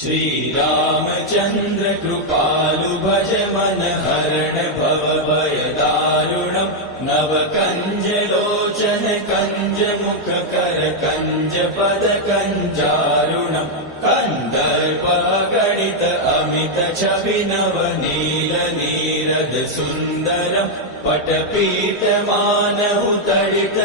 श्रीरामचन्द्र कृपालु भज मन हरण भव भय दारुणम् नव कंज लोचन कंज मुख कर कंज पद कंजारुणम् कंदर्प गणित अमित छवि नव नील नीरद सुन्दरम् पटपीठ मानहु तडित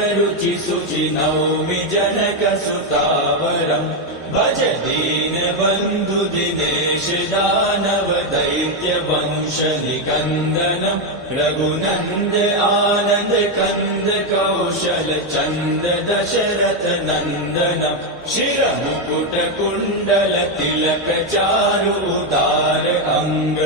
रुचि सुचि नौमि जनक सुतावरम् भज दीन बंधु दिनेश दानव दैत्य वंश निकंदनम् रघुनंद आनंद कंद कौशल चंद दशरथ नंदनम् शिर मुकुट कुंडल तिलक चारु उदार अंग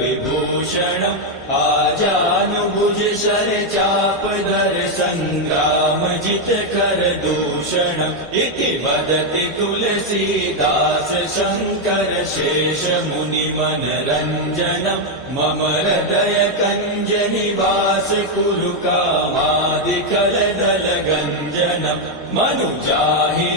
विभूषणम् आजानुभुज शर चाप धर संग्राम जित कर दूषणम् इति वदति तुलसीदास शंकर शेष मुनि मनरंजनम् मम हृदय कंज निवास कुरु कामादिकल दल गंजनम् मनुजाहि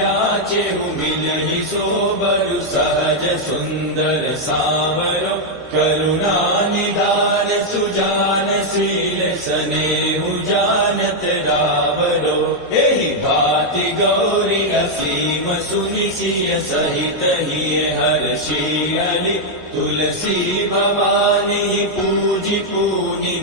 राचेहु मिलहि सोबरु सहज सुंदर सावरो करुणा निधान सुजान शील सनेहु जानत रावरो एहि भाति गौरी असीम सुनि सिय सहित हिय हर्षि अली तुलसी भवानी पूजि पूनि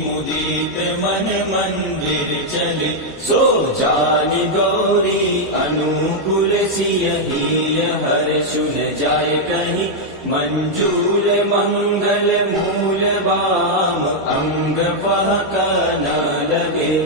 मुदित मन मंदिर चली सो जानि गौरी अनुकूल सिय हिय हर्षु न जाय कहीं मंजूर मंगल मूल वाम अंग फहक न लगे।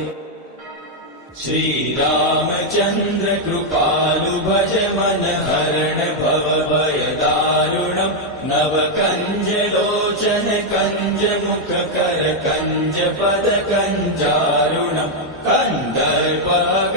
श्री रामचंद्र कृपालु भज मन हरण भव भय दारुणम् नव कंज लोचन कंज मुख कर कंज पद कंजारुणम् कंदर्प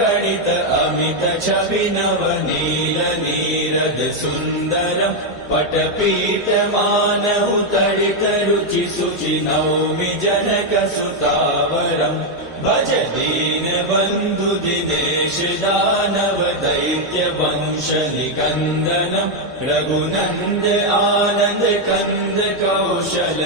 गणित अमित छवि नव नील नीरद सुन्दरम् पटपीठ मानहु तडित रुचि सुचि नौमि जनक सुतावरम् भज दीन बंधु दिनेश दानव दैत्य वंश निकंदनम् रघुनंद आनंद कंद कौशल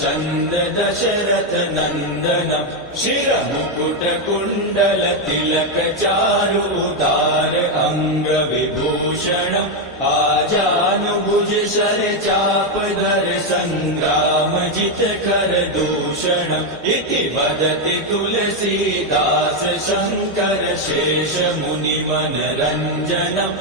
चंद दशरथ नंदनम् शिर मुकुट कुंडल तिलक चारु उदार अंग विभूषणम् आजानुभुज शर चाप धर संग्राम जित कर दूषणम् इति वदति तुलसीदास शंकर शेष मुनि मनरंजनम्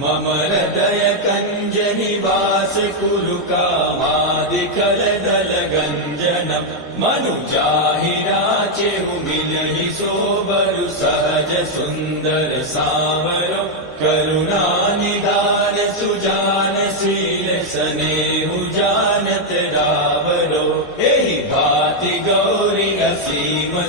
मम हृदय कंज निवास कुरु कामादिकल दल गंजनम् मनुजाहि राचेहु मिलहि सोबरु सहज सुंदर सावरो करुणा निधान सुजान शील सनेहु जानत रावरो एहि भाति गौरी असीम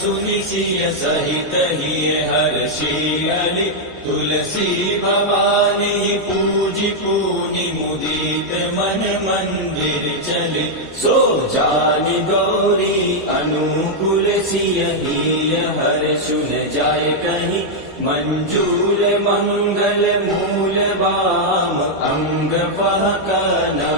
सुनि सिय सहित हिय हर्षि अली तुलसी भवानी पूजि पूनि मुदित मन मंदिर चली सो जानि गौरी अनुकूल सिय हिय हर्षु न जाय कहीं मंजूर मंगल मूल वाम अंग फहक न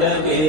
लगे।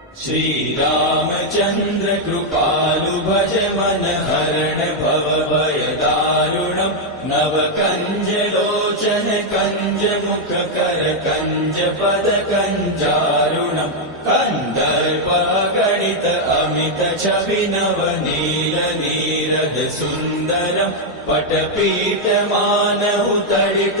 श्री रामचंद्र कृपालु भज मन हरण भव भय दारुणम् नव कंज लोचन कंज मुख कर कंज पद कंजारुणम् कंदर्प गणित अमित छवि नव नील नीरद सुन्दरम् पटपीठ मानहु तडित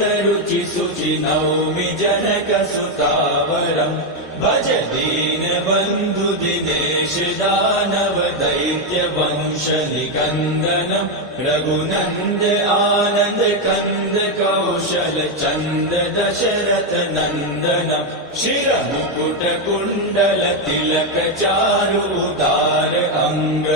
रुचि सुचि नौमि जनक सुतावरम् भज दीन बंधु दिनेश दानव दैत्य वंश निकंदनम् रघुनंद आनंद कंद कौशल चंद दशरथ नंदनम् शिर मुकुट कुंडल तिलक चारु उदार अंग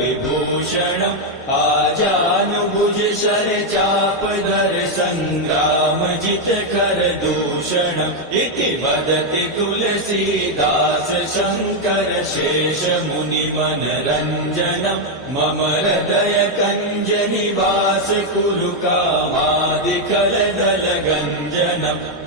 विभूषणम् आजान आजानुभुज शर चाप धर संग्राम जित कर दूषणम् इति वदति तुलसीदास शङ्कर शेष मुनि मनरञ्जनम् मम हृदय कञ्ज निवास कुरु कामादिकलदल गञ्जनम्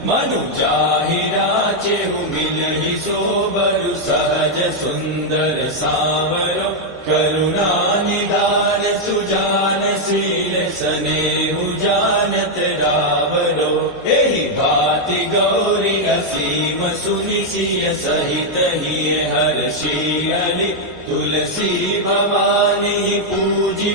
मनुजाहिराचेहु मिलहि सोबरु सहज सुन्दर सावरो करुणा निधान सुजान शील सनेहु जानत रावरो एहि भाति गौरी असीम सुनिसिय सहित हिय हर्षि अली तुलसी भवानी पूजी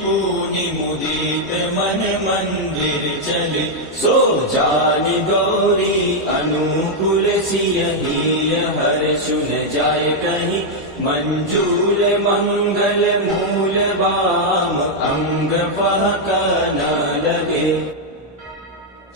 पूनि मुदित मन मंदिर चली सो जानि गौरी अनुकूल सिय हिय हर्षु न जाय कहीं मंजूर मंगल मूल वाम अंग फहका न लगे।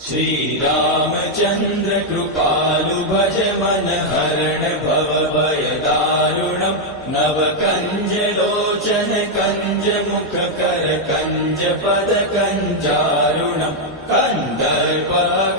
श्री रामचंद्र कृपालु भज मन हरण भव भय दारुणम् नव कंज लोचन कंज मुख कर कंज पद कंजारुणम् कंदर्प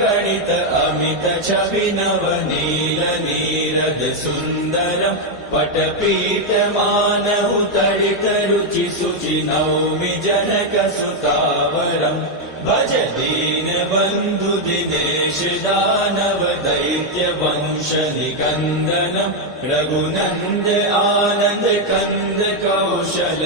गणित अमित छवि नव नील नीरद सुंदरम् पटपीठ मानहु तडित रुचि सुचि नौमि जनक सुतावरम् भज दीन बंधु दिनेश दानव दैत्य वंश निकंदनम् रघुनंद आनंद कंद कौशल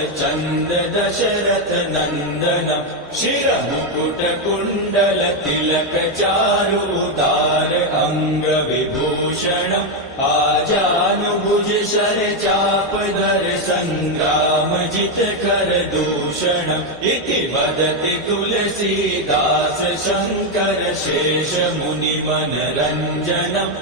चंद दशरथ नंदनम् शिर मुकुट कुंडल तिलक चारु उदार अंग विभूषणम् आजानुभुज शर चाप धर संग्राम जित कर दूषणम् इति वदति तुलसीदास शङ्कर शेष मुनि मनरञ्जनम्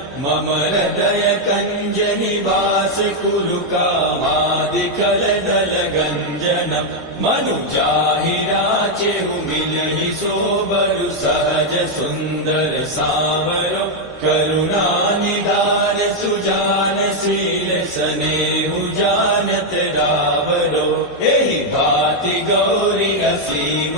मम हृदय कञ्ज निवास कुरु कामादिकलदल गञ्जनम् मनुजाहिराचेहु मिलहि सोबरु सहज सुन्दर सावरो करुणा निधान सुजान शील सनेहु जानत रावरो एहि भाति गौरी असीम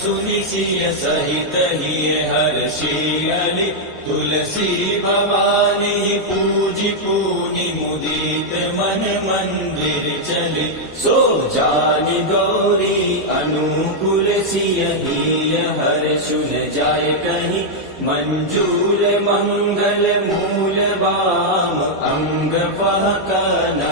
सुनिसिय सहित हिय हर्षि अली तुलसी भवानी पूजी पूनि मुदित मन मंदिर चली सो जानि गौरी अनुकूल सिय हिय हर्षु न जाय कहीं मंजूर मंगल मूल वाम अंग फहका न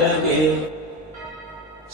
लगे।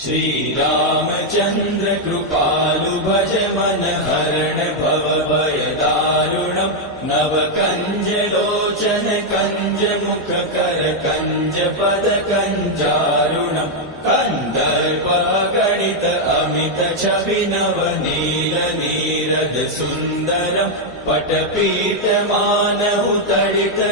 श्री रामचंद्र कृपालु भज मन हरण भव भय दारुणम् नव कंज लोचन कंज मुख कर कंज पद कंजारुणम् कंदर्प गणित अमित छवि नव नील नीरद सुंदरम् पटपीठ मानहु तडित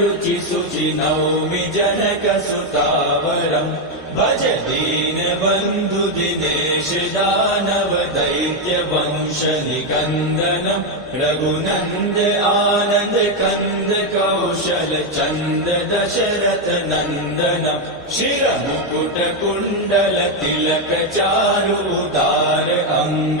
रुचि सुचि नौमि जनक सुतावरम् भज दीन बंधु दिनेश दानव दैत्य वंश निकंदनम् रघुनंद आनंद कंद कौशल चंद दशरथ नंदनम् शिर मुकुट कुंडल तिलक चारु उदार अंग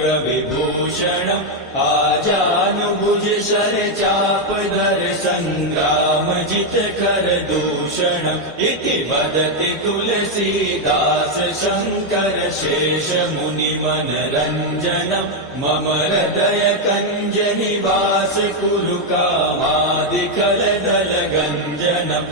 विभूषणम् आजानुभुज शर चाप धर संग्राम जित कर दूषणम् इति वदति तुलसीदास शङ्कर शेष मुनि मनरञ्जनम् मम हृदय कञ्ज निवास कुरु कामादिकलदल गञ्जनम्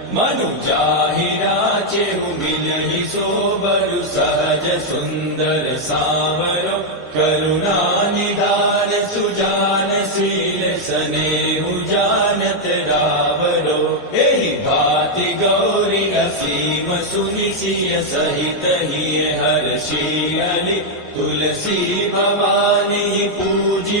मनुजाहिराचेहु मिलहि सोबरु सहज सुन्दर सावरो करुणा निधान सुजान शील सनेहु जानत रावरो एहि भाति गौरी असीम सुनिसिय सहित हिय हर्षि अली तुलसी भवानी पूजी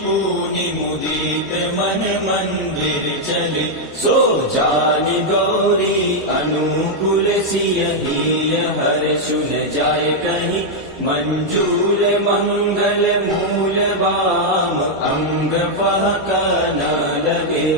पूनि मुदित मन मंदिर चली सो जानि गौरी अनुकूल सिय हिय हर्षु न जाय कहीं मंजूर मंगल मूल वाम अंग फहका न लगे।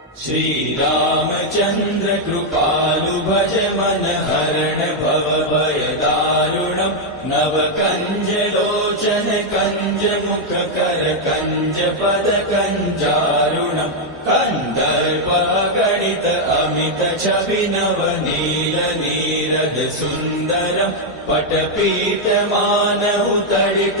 श्रीरामचन्द्र कृपालु भज मन हरण भव भय दारुणम् नव कंज लोचन कंज मुख कर कंज पद कंजारुणम् कंदर्प गणित अमित छवि नव नील नीरद सुन्दरम् पटपीठ मानहु तडित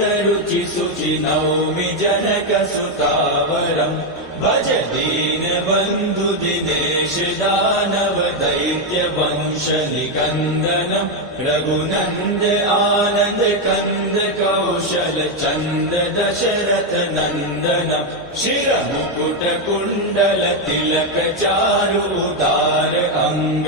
रुचि सुचि नौमि जनक सुतावरम् भज दीन बंधु दिनेश दानव दैत्य वंश निकंदनम् रघुनंद आनंद कंद कौशल चंद दशरथ नंदनम् शिर मुकुट कुंडल तिलक चारु उदार अंग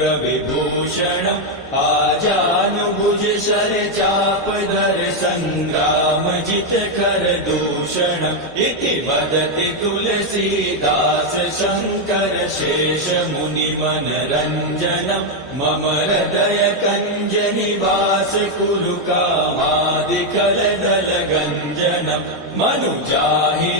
विभूषणम् आजानुभुज शर चाप धर संग्राम जित कर दूषणम् इति वदति तुलसीदास शंकर शेष मुनि मनरंजनम् मम हृदय कंज निवास कुरु कामादिकल दल गंजनम् मनुजाहि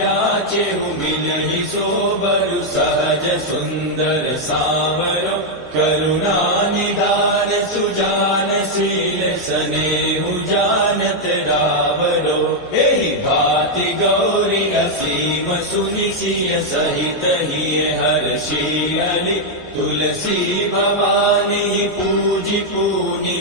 राचेहु मिलहि सोबरु सहज सुंदर सावरो करुणा निधान सुजान शील स्नेहु जानत रावरो एहि भाति गौरी असीम सुनि सिय सहित हिय हर्षियलि तुलसी भवानी पूजि पूनि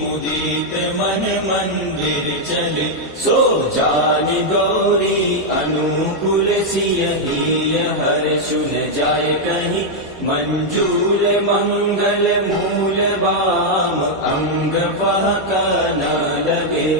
मुदित मन मंदिर चले सो जानि गौरी अनुकूल सिय हिय हर्षु न जाय कहीं मंजूर मंगल मूल वाम अंग फहक न लगे।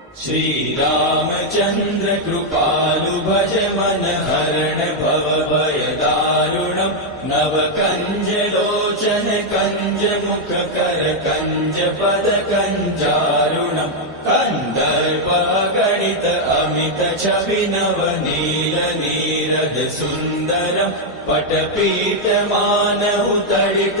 श्री रामचंद्र कृपालु भज मन हरण भव भय दारुणम् नव कंज लोचन कंज मुख कर कंज पद कंजारुणम् कंदर्प गणित अमित छवि नव नील नीरद सुन्दरम् पटपीठ मानहु तडित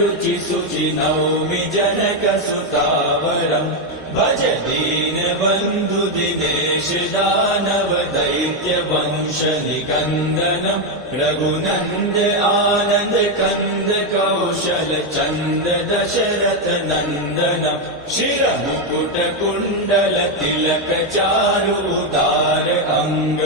रुचि सुचि नौमि जनक सुतावरम् भज दीन बंधु दिनेश दानव दैत्य वंश निकंदनम् रघुनंद आनंद कंद कौशल चंद दशरथ नंदनम् शिर मुकुट कुंडल तिलक चारु उदार अंग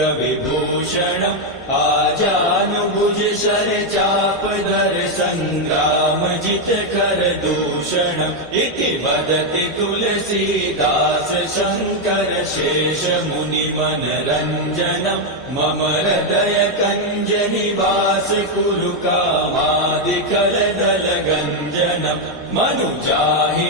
विभूषणम् आजानुभुज शर चाप धर संग्राम जित कर दूषणम् इति वदति तुलसीदास शंकर शेष मुनि मनरंजनम् मम हृदय कंज निवास कुरु कामादिकल दल गंजनम् मनुजाहि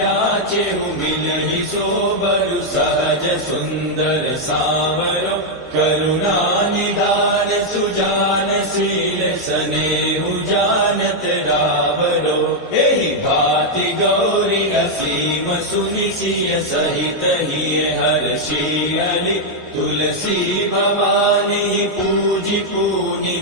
राचेहु मिलहि सोबरु सहज सुंदर सावरो करुणा निधान सुजान शील स्नेहु जानत रावरो एहि भाति गौरी असीम सुनि सिय सहित हिय हर्षियलि तुलसी भवानी पूजि पूनि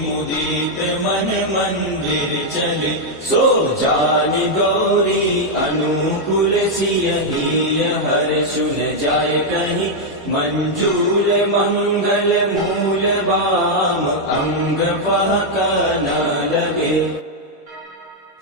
मुदित मन मंदिर चले सो जानि गौरी अनुकूल सिय हिय हर्षु न जाय कहीं मंजूर मंगल मूल वाम अंग फहक न लगे।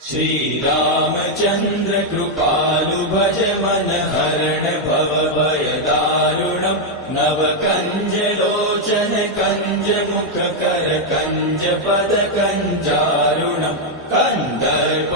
श्री रामचंद्र कृपालु भज मन हरण भव भय दारुणम् नव कंज लोचन कंज मुख कर कंज पद कंजारुणम् कंदर्प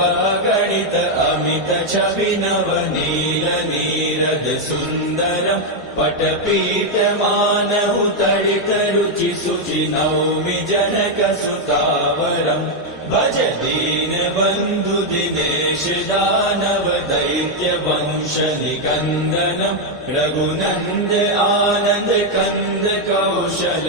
गणित अमित छवि नव नील नीरद सुन्दरम् पटपीठ मानहु तडित रुचि सुचि नौमि जनक सुतावरम् भज दीन बंधु दिनेश दानव दैत्य वंश निकंदनम् रघुनंद आनंद कंद कौशल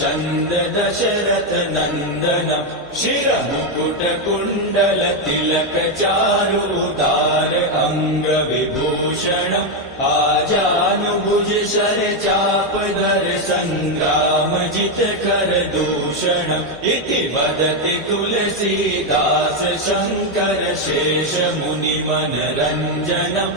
चंद दशरथ नंदनम् शिर मुकुट कुंडल तिलक चारु उदार अंग विभूषणम् भूषणम् आजानुभुज शर चापधर संग्राम जित कर दूषणम् इति वदति तुलसीदास शङ्कर शेष मुनि मनरञ्जनम्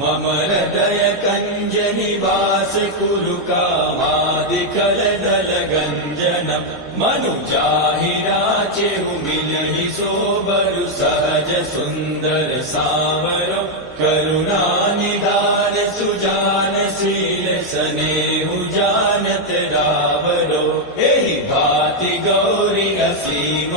मम हृदय कञ्ज निवास कुरु कामादिकलदल गञ्जनम् मनुजाहि राचेहु मिलहि सोबरु सहज सुन्दर सावरो करुणा निधान सुजान शील स्नेहु जानत रावरो एहि भाति गौरी असीम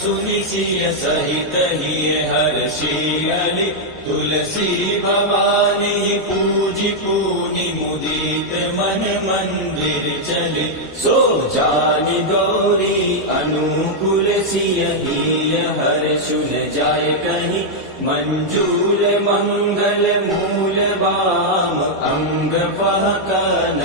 सुनि सिय सहित हिय हर्षि अली तुलसी भवानी पूजि पूनि मुदित मन मंदिर चले सो जानि गौरी अनुकूल सिय हिय हर्षु न जाय कहीं मंजूर मंगल मूल वाम अंग फहका न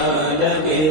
लगे।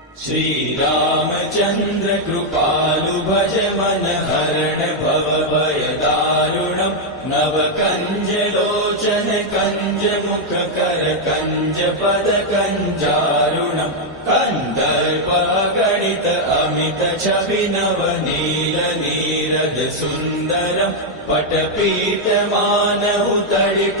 श्री रामचंद्र कृपालु भज मन हरण भव भय दारुणम् नव कंज लोचन कंज मुख कर कंज पद कंजारुणम् कंदर्प गणित अमित छवि नव नील नीरद सुंदरम् पटपीठ मानहु तडित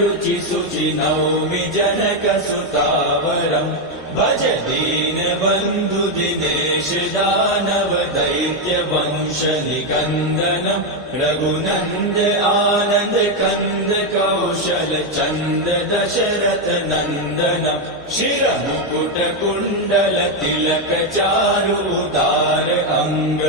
रुचि सुचि नौमि जनक सुतावरम् भज दीन बंधु दिनेश दानव दैत्य वंश निकंदनम् रघुनंद आनंद कंद कौशल चंद दशरथ नंदनम् शिर मुकुट कुंडल तिलक चारु उदार अंग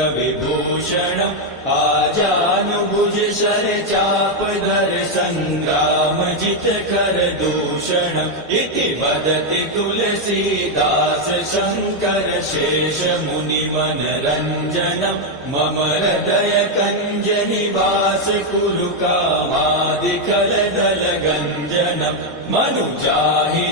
विभूषणम् आजानुभुज शर चाप धर संग्राम जित कर दूषणम् इति वदति तुलसीदास शङ्कर शेष मुनि मनरञ्जनम् मम हृदय कञ्ज निवास कुरु कामादिकलदल गञ्जनम् मनुजाहि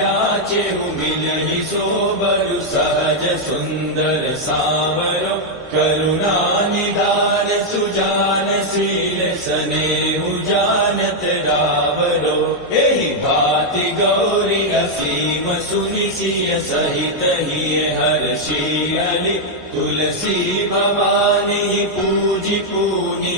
राचेहु मिलहि सोबरु सहज सुन्दर सावरो करुणा निधान सुजान शील स्नेहु जानत रावरो एहि भाति गौरी असीम सुनि सिय सहित हिय हर्षि अली तुलसी भवानी पूजि पूनि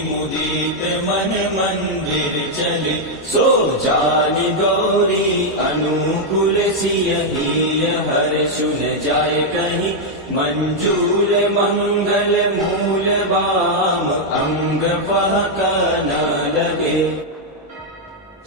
मुदित मन मंदिर चले सो जानि गौरी अनुकूल सिय हिय हर्षु न जाय कहीं मंजूर मंगल मूल वाम अंग फहका न लगे।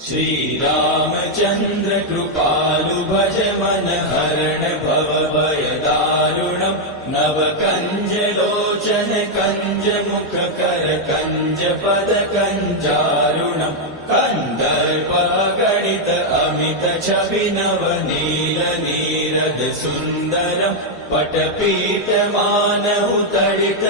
श्री रामचंद्र कृपालु भज मन हरण भव भय दारुणम् नव कंज लोचन कंज मुख कर कंज पद कंजारुणम् कंदर्प गणित अमित छवि नव नील नीरद सुंदरम् पटपीठ मानहु तडित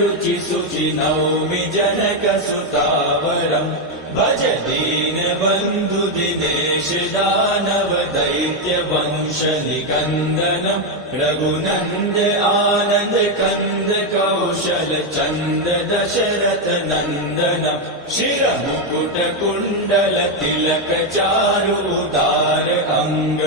रुचि सुचि नौमि जनक सुतावरम् भज दीन बंधु दिनेश दानव दैत्य वंश निकंदनम् रघुनंद आनंद कंद कौशल चंद दशरथ नंदनम् शिर मुकुट कुंडल तिलक चारु उदार अंग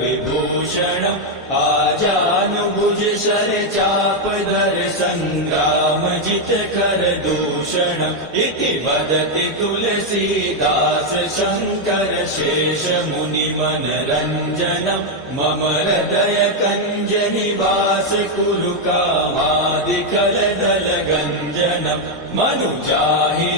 विभूषणम् आजानुभुज शर चाप धर संग्राम जित कर दूषणम् इति वदति तुलसीदास शङ्कर शेष मुनि मनरञ्जनम् मम हृदय कञ्ज निवास कुरु कामादिकलदल गञ्जनम् मनुजाहि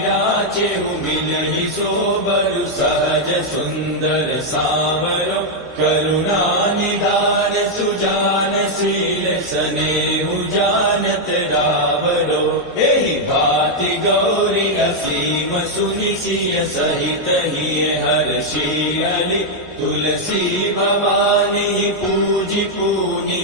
राचेहु मिलहि सोबरु सहज सुन्दर सावरो करुणा निधान सुजान शील स्नेहु जानत रावरो एहि भाति गौरी असीम सुनि सिय सहित हिय हर्षि अली तुलसी भवानी पूजि पूनि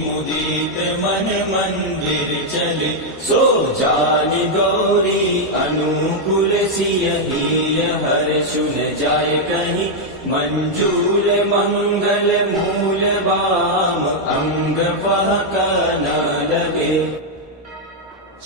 मुदित मन मंदिर चले सो जानि गौरी अनुकूल सिय हिय हर्षु न जाय कहीं मंजूर मंगल मूल वाम अंग फहका न लगे।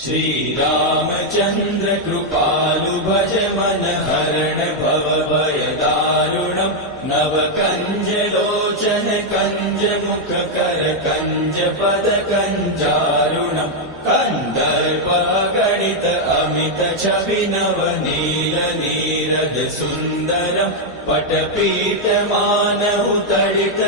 श्री रामचंद्र कृपालु भज मन हरण भव भय दारुणम् नव कंज लोचन कंज मुख कर कंज पद कंजारुणम कंदर्प गणित अमित छवि नव नील नीरद सुंदरम पटपीठ मानहु तडित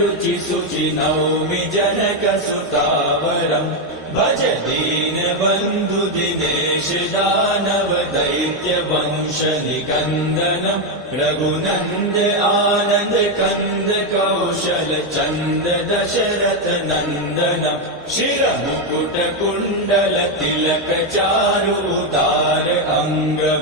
रुचि सुचि नौमि जनक सुतावरम भज दीन बंधु दिनेश दानव दैत्य वंश निकंदनम रघुनंद आनंद कंद कौशल चंद दशरथ नंदनम शिर मुकुट कुंडल तिलक चारु उदार अंग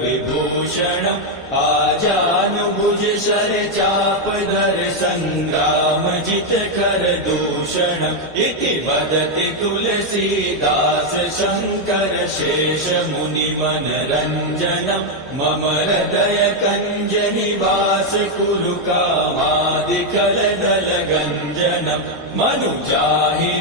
विभूषणम आजानुभुज शर चाप धर संग्राम जित कर दूषणम इति वदति तुलसीदास शंकर शेष मुनि मनरंजनम मम हृदय कंज निवास कुरु कामादिकल दल गंजनम मनुजाहि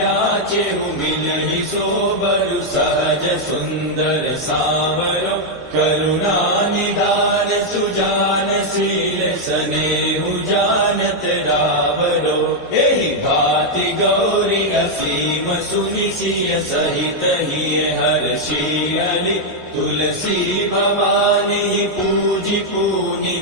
राचेहु मिलहि सोबरु सहज सुंदर सावरो करुणा निधान सुजान शील सनेहु जानत रावरो एहि भांति गौरी असीम सुनि सिय सहित हिय हर्षि अली तुलसी भवानी पूजी पूनि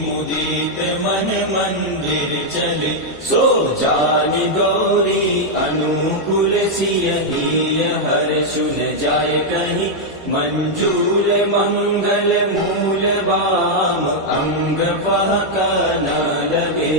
मुदित मन मंदिर चले सो जानि गौरी अनुकूल सिय हिय हर्षुन जाय कहीं मंजूर मंगल मूल वाम अंग फहका न लगे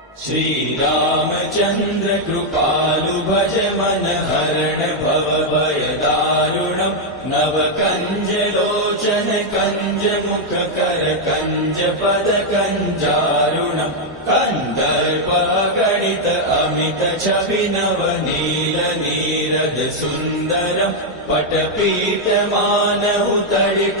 श्री रामचंद्र कृपालु भज मन हरण भव भय दारुणम नव कंज लोचन कंज मुख कर कंज पद कंजारुणम कंदर्प गणित अमित छवि नव नील नीरद सुंदरम पटपीठ मानहु तडित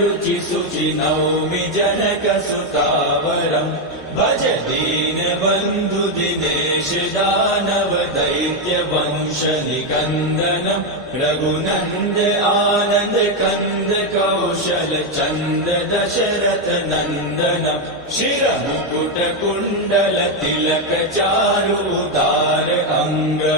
रुचि सुचि नौमि जनक सुतावरम भज दीन बंधु दिनेश दानव दैत्य वंश निकंदनम रघुनंद आनंद कंद कौशल चंद दशरथ नंदनम शिर मुकुट कुंडल तिलक चारु उदार अंग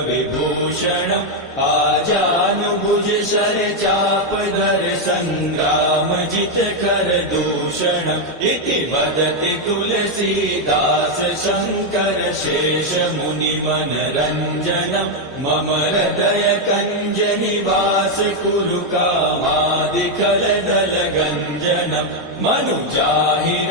विभूषणम आजानुभुज शर चाप धर संग्राम जित कर दूषणम इति वदति तुलसीदास शंकर शेष मुनि मनरंजनम मम हृदय कंज निवास कुरु कामादिकल दल गंजनम मनुजाहि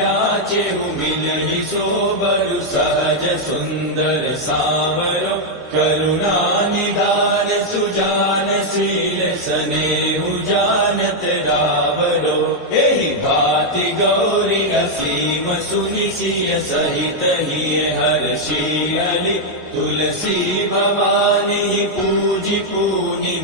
राचेहु मिलहि सोबरु सहज सुंदर सावरो करुणा निधान सुजान शील सनेहु जानत रावरो एहि भांति गौरी असीम सुनि सिय सहित हिय हर्षि अली तुलसी भवानी पूजी पूनि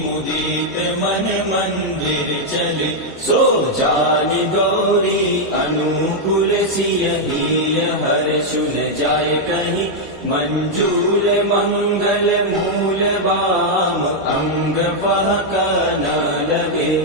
मुदित मन मंदिर चले सो जानि गौरी अनुकूल सिय हिय हर्षुन जाय कहीं मंजूर मंगल मूल वाम अंग फहका न लगे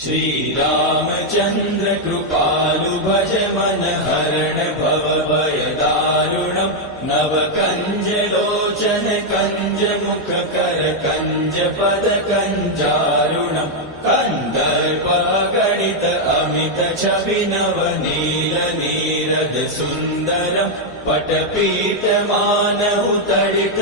श्री रामचंद्र कृपालु भज मन हरण भव भय दारुणम नव कंज लोचन कंज मुख कर कंज पद कंजारुणम कंदर्प गणित अमित छवि नव नील नीरद सुंदरम पटपीठ मानहु तडित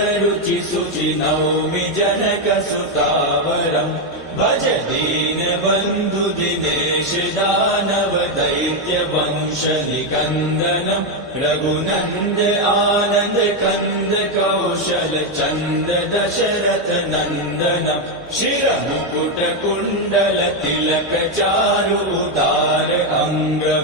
रुचि सुचि नौमि जनक सुतावरम भज दीन बंधु दिनेश दानव दैत्य वंश निकंदनम रघुनंद आनंद कंद कौशल चंद दशरथ नंदनम शिर मुकुट कुंडल तिलक चारु उदार अंग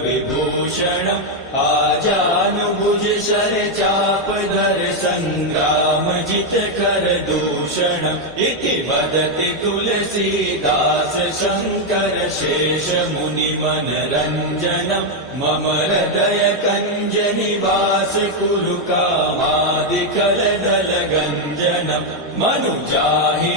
विभूषणम आजानुभुज शर चाप धर संग्राम जित कर दूषणम इति वदति तुलसीदास शंकर शेष मुनि मनरंजनम मम हृदय कंज निवास कुरु कामादिकल दल गंजनम मनुजाहि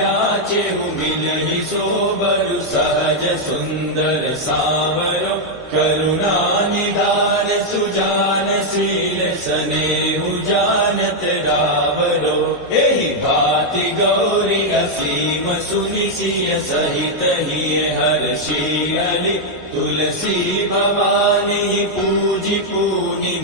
राचेहु मिलहि सोबरु सहज सुंदर सावरो करुणा निधान सुजान शील सनेहु जानत रावरो एहि भांति गौरी असीम सुनि सिय सहित हिय हर्षियलि तुलसी भवानी पूजि पूनि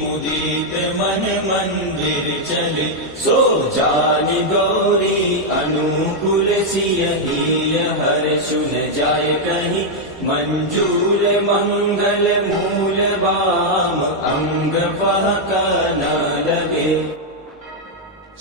मुदित मन मंदिर चले सो जानि गौरी अनुकूल सिय हिय हर्षु न जाय कहीं मंजूर मंगल मूल वाम अंग पहका न लगे।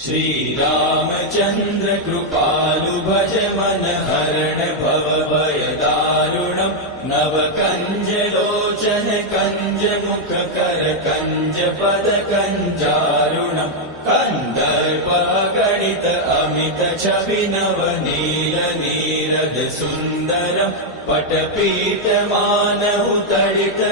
श्री रामचंद्र कृपालु भज मन हरण भव भय दारुणम नव कंज लोचन कंज मुख कर कंज पद कंजारुणम कंदर्प गणित अमित छवि नव नील नीरद सुंदरम पटपीठ मानहु तडित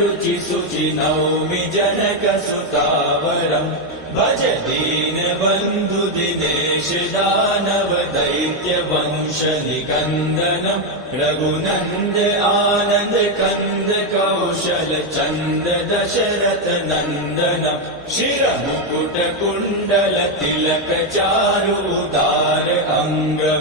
रुचि सुचि नौमि जनक सुतावरम भज दीन बंधु दिनेश दानव दैत्य वंश निकंदनम रघुनंद आनंद कंद कौशल चंद दशरथ नंदनम शिर मुकुट कुंडल तिलक चारु उदार अंग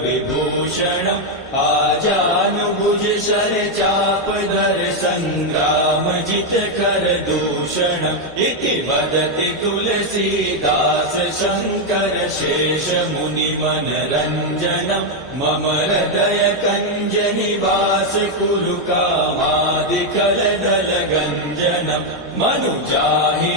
विभूषणम आजानुभुज शर चाप धर संग्राम जित कर दूषणम इति वदति तुलसीदास शंकर शेष मुनि मनरंजनम मम हृदय कंज निवास कुरु कामादिकल दल गंजनम मनु जाहि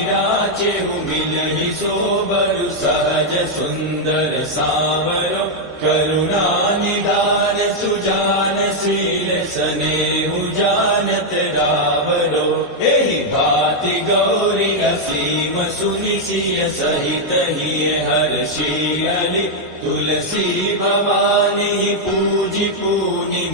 राचेहु मिलहि सोबरु सहज सुंदर सावरो करुणा निधान सुजान शील सनेहु जानत रावरो एहि भांति गौरी असीम सुनि सिय सहित हिय हर्षियलि तुलसी भवानी पूजि पूनि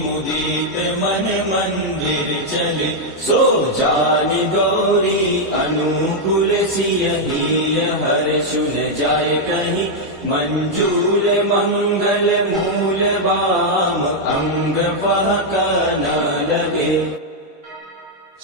मुदित मन मंदिर चले सो जानि गौरी अनुकूल सिय हिय हर्षु न जाय कहीं मंजूर मंगल मूल वाम अंग पहका न लगे।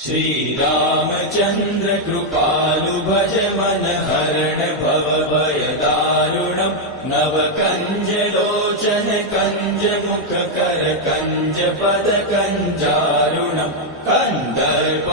श्री रामचंद्र कृपालु भज मन हरण भव भय दारुणम नव कंज लोचन कंज मुख कर कंज पद कंजारुणम कंदर्प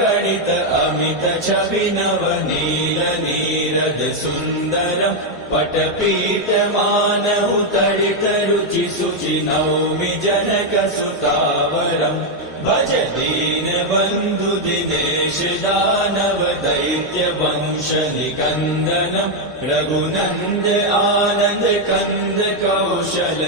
गणित अमित छवि नव नील नीरद सुंदरम पटपीठ मानहु तडित रुचि सुचि नौमि जनक सुतावरम भज दीन बंधु दिनेश दानव दैत्य वंश निकंदनम रघुनंद आनंद कंद कौशल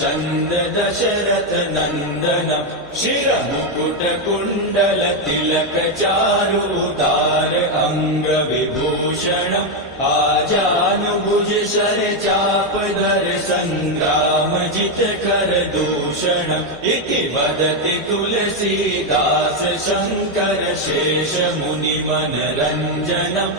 चंद दशरथ नंदनम शिर मुकुट कुंडल तिलक चारु उदार अंग विभूषणम आजानुभुज शर चाप धर संग्राम जित कर दूषणम इति वदति तुलसीदास शंकर शेष मुनि मनरंजनम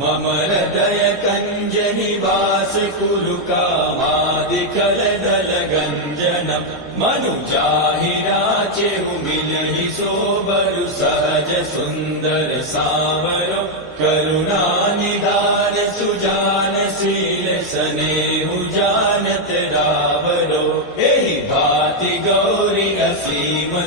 मम हृदय कंज निवास कुरु कामादिकल दल गंजनम मनु जाहि राचेहु मिलहि सोबरु सहज सुंदर सावरो करुणा निधान सुजान शील सनेहु जानत रावरो एहि भांति गौरी असीम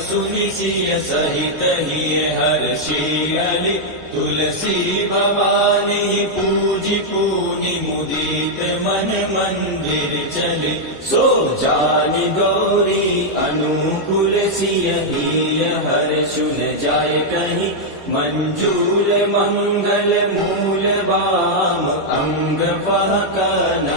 सुनि सिय सहित हिय हर्षियलि तुलसी भवानी पूजि पूनि मुदित मन मंदिर चले सो जानि गौरी अनुकूल सिय हिय हर्षु न जाय कहीं मंजूर मंगल मूल वाम अंग पहका न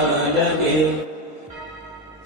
लगे।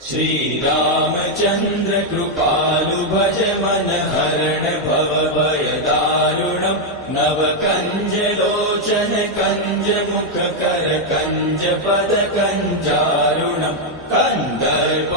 श्री रामचंद्र कृपालु भज मन हरण भव भय दारुणम नव कंज लोचन कंज मुख कर कंज पद कंजारुणम कंदर्प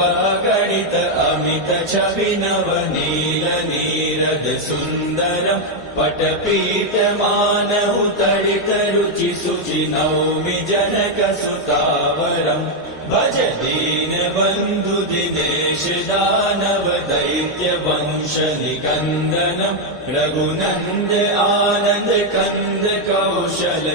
गणित अमित छवि नव नील नीरद सुंदरम पटपीठ मानहु तडित रुचि सुचि नौमि जनक सुतावरम भज दीन बंधु दिनेश दानव दैत्य वंश निकंदनम रघुनंद आनंद कंद कौशल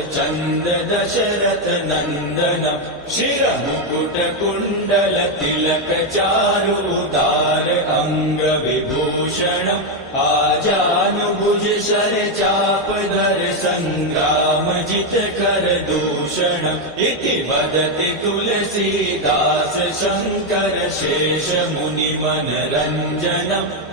चंद दशरथ नंदनम शिर मुकुट कुंडल तिलक चारु उदार अंग विभूषणम आजानुभुज शर चाप धर संग्राम जित कर दूषणम इति वदति तुलसीदास शंकर शेष मुनि मनरंजनम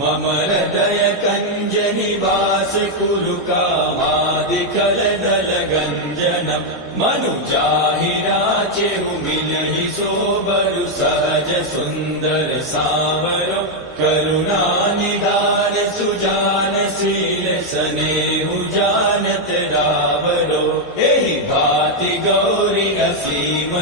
मम हृदय कंज निवास कुरु कामादिकल दल गंजनम मनुजाहि राचेहु मिलहि सोबरु सहज सुंदर सावरो करुणा निधान सुजान शील सनेहु जानत रावरो एहि भाति गौरी असीम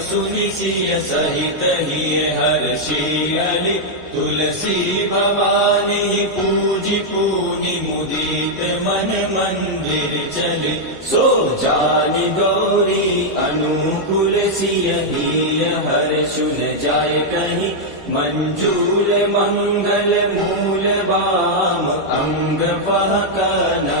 सुनि सिय सहित हिय हर्षि अली तुलसी भवानी पूजी पूनि मुदित मन मंदिर चले सो जानि गौरी अनुकूल सिय हिय हर्षु न जाय कहीं मंजूर मंगल मूल वाम अंग फहका न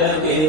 लगे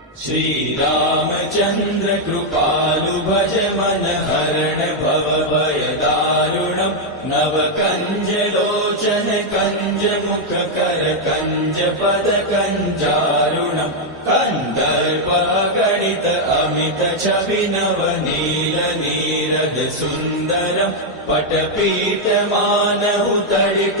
श्री रामचंद्र कृपालु भज मन हरण भव भय दारुणम नव कंज लोचन कंज मुख कर कंज पद कंजारुणम कंदर्प गणित अमित छवि नव नील नीरद सुंदरम पटपीठ मानहु तडित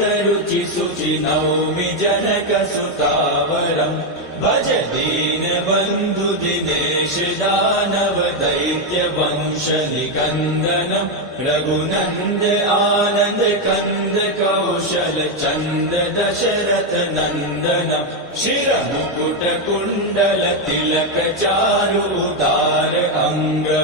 रुचि सुचि नौमि जनक सुतावरम भज दीन बंधु दिनेश दानव दैत्य वंश निकंदनम रघुनंद आनंद कंद कौशल चंद दशरथ नंदनम शिर मुकुट कुंडल तिलक चारु उदार अंग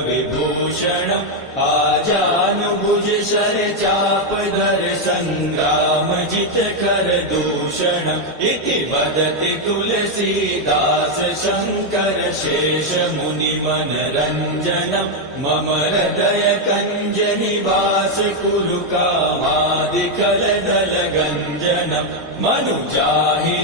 विभूषणम आजानुभुज शर चाप धर संग्राम जित कर दूषणम इति वदति तुलसीदास शंकर शेष मुनि मनरंजनम मम हृदय कंज निवास कुरु कामादिकल दल गंजनम मनुजाहि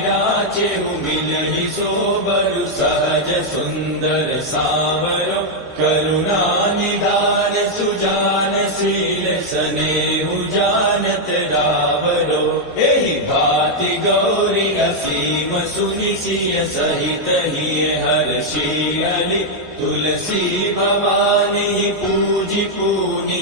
राचेहु मिलहि सोबरु सहज सुंदर सावरो करुणा निधान सुजान शील सनेहु जानत रावरो एहि भाति गौरी असीम सुनि सिय सहित हिय हर्षि अली तुलसी भवानी पूजी पूनि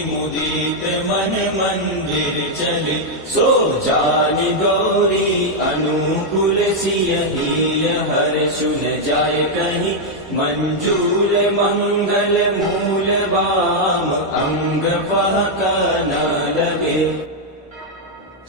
मुदित मन मंदिर चले सो जानि गौरी अनुकूल सिय हिय हर्षु न जाय कहीं मंजूर मंगल मूल वाम अंग फहका न लगे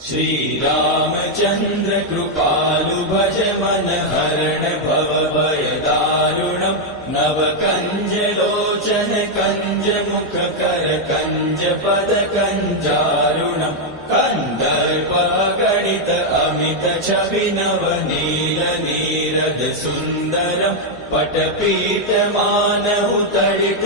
श्री रामचंद्र कृपालु भज मन हरण भव भय दारुणम नव कंज लोचन कंज मुख कर कंज पद कंजारुणम कंदर्प गणित अमित छवि नव नील नीरद सुंदरम पटपीठ मानहु तडित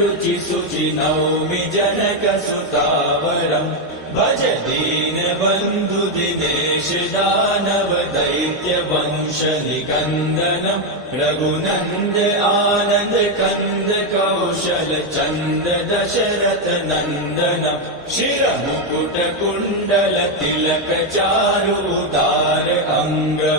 रुचि सुचि नौमि जनक सुतावरम भज दीन बंधु दिनेश दानव दैत्य वंश निकंदनम रघुनंद आनंद कंद कौशल चंद दशरथ नंदनम शिर मुकुट कुंडल तिलक चारु उदार अंग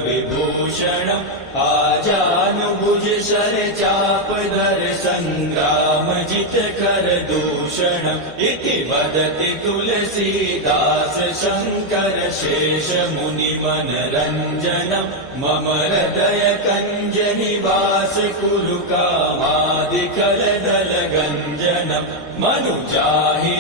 विभूषणम आजानुभुज शर चाप धर संग्राम जित कर दूषणम इति वदति तुलसीदास शंकर शेष मुनि मनरंजनम मम हृदय कंज निवास कुरु कामादिकल दल गंजनम मनुजाहि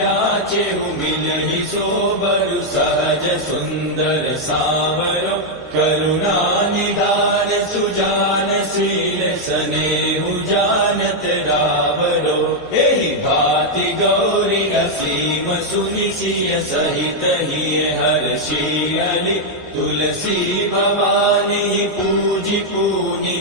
राचेहु मिलहि सोबरु सहज सुंदर सावरो करुणा निधान सुजान शील सनेहु जानत रावरो एहि भाति गौरी असीम सुनि सिय सहित हिय हर्षि अली तुलसी भवानी पूजी पूनि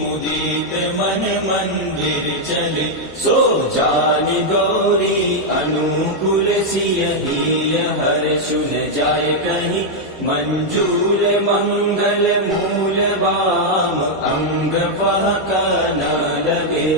मुदित मन मंदिर चले सो जानि गौरी अनुकूल सिय हिय हर्षु न जाय कहीं मंजूर मंगल मूल वाम अंग फहका न लगे।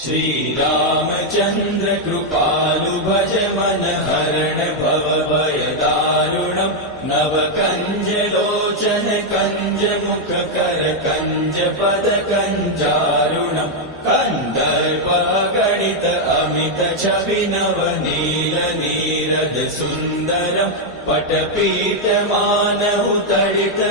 श्री रामचंद्र कृपालु भज मन हरण भव भय दारुणम् नव कंज लोचन कंज मुख कर कंज पद कंजारुणम् कंदर्प गणित अमित छवि नव नील नीरद सुंदरम् पटपीठ मानहु तडित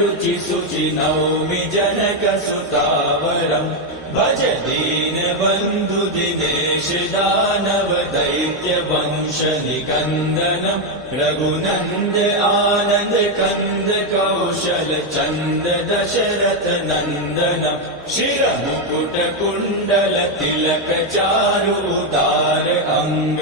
रुचि सुचि नौमि जनक सुतावरम् भज दीन बंधु दिनेश दानव दैत्य वंश निकंदनम् रघुनंद आनंद कंद कौशल चंद दशरथ नंदनम् शिर मुकुट कुंडल तिलक चारु उदार अंग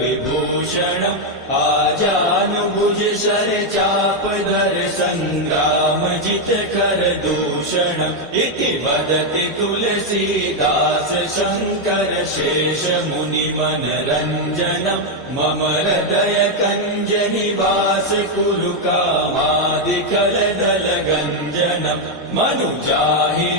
विभूषणम् आजानुभुज शर चाप धर संग्राम जित कर दूषणम् इति वदति तुलसीदास शंकर शेष मुनि मनरंजनम् मम हृदय कंज निवास कुरु कामादिकल दल गंजनम् मनुजाहि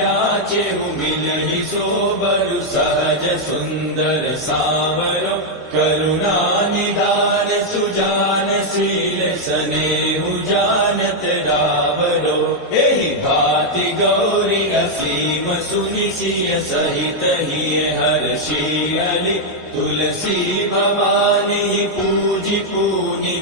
राचेहु मिलहि सोबरु सहज सुंदर सावरो करुणा निधान सुजान शील सनेहु जानत रावरो एहि भाति गौरी असीम सुनि सिय सहित हिय हर्षि अली तुलसी भवानी पूजि पूनि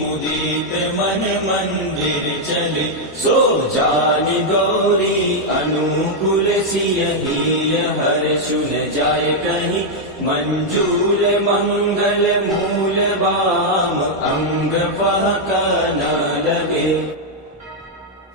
मुदित मन मंदिर चले सो जानि गौरी अनुकूल सिय हिय हर्षु न जाय कहीं मंजूर मंगल मूल वाम अंग फहका न लगे।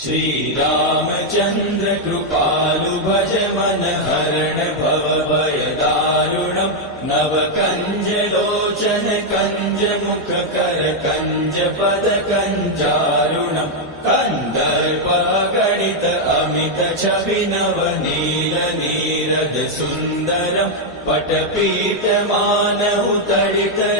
श्री रामचंद्र कृपालु भज मन हरण भव भय दारुणम् नव कंज लोचन कंज मुख कर कंज पद कंजारुणम् कंदर्प गणित अमित छवि नव नील नीरद सुंदरम् पटपीठ मानहु तडित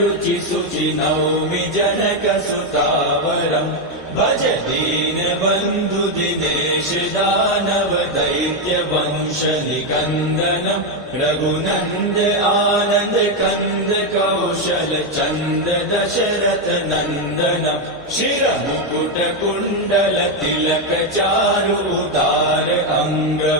रुचि सुचि नौमि जनक सुतावरम् भज दीन बंधु दिनेश दानव दैत्य वंश निकंदनम् रघुनंद आनंद कंद कौशल चंद दशरथ नंदनम् शिर मुकुट कुंडल तिलक चारु उदार अंग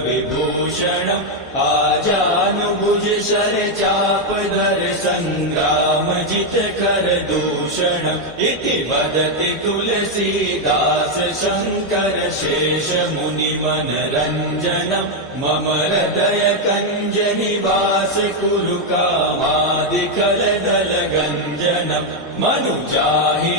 विभूषणम् आजानुभुज शर चाप धर संग्राम जित कर दूषणम् इति वदति तुलसीदास शंकर शेष मुनि मनरंजनम् मम हृदय कंज निवास कुरु कामादिकल दल गंजनम् मनुजाहि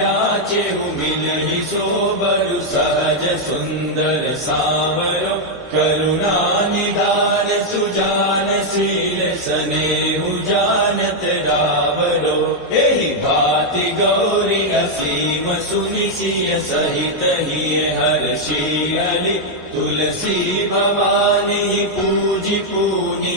राचेहु मिलहि सोबरु सहज सुंदर सावरो करुणा निधान सुजान शील सनेहु जानत रावरो एहि भाति गौरी असीम सुनि सिय सहित हिय हर्षि अली तुलसी भवानी पूजि पूनि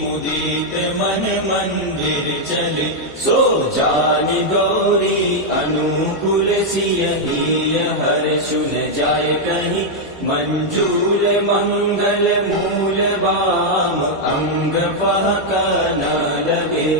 मुदित मन मंदिर चले सो जानि गौरी अनुकूल सिय हिय हर्षु न जाय कहीं मंजूर मंगल मूल वाम अंग फहका न लगे।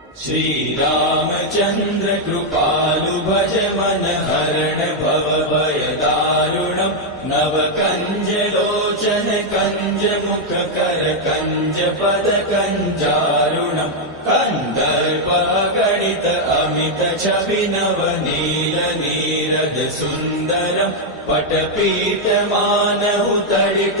श्री रामचंद्र कृपालु भज मन हरण भव भय दारुणम् नव कंज लोचन कंज मुख कर कंज पद कंजारुणम् कंदर्प गणित अमित छवि नव नील नीरद सुंदरम् पटपीठ मानहु तडित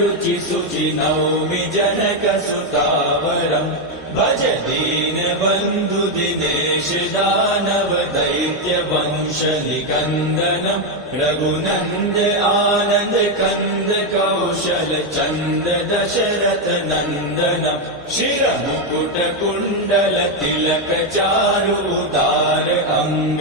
रुचि सुचि नौमि जनक सुतावरम् भज दीन बंधु दिनेश दानव दैत्य वंश निकंदनम् रघुनंद आनंद कंद कौशल चंद दशरथ नंदनम् शिर मुकुट कुंडल तिलक चारु उदार अंग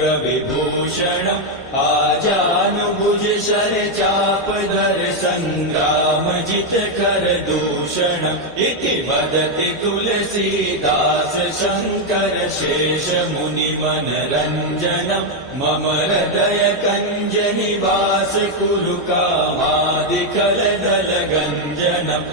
विभूषणम् आजानुभुज शर चाप धर संग्राम जित कर कर दूषणम् इति वदति तुलसीदास शङ्कर शेष मुनिमनरञ्जनम् मम हृदय कञ्ज निवास कुरु कामादिकलदलगञ्जनम्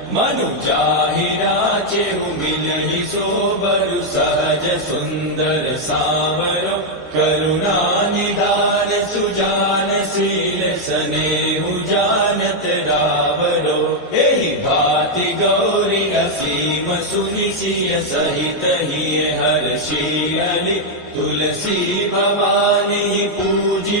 मनुजाहिराचेहु मिलहि सोबरु सहज सुन्दर सावरो करुणा निदान सुजान शील स्नेहु जानत रावरो एहि भाति गौरी असीम सुनिसिय सहित हिय हर्षियलि तुलसी भवानी पूजि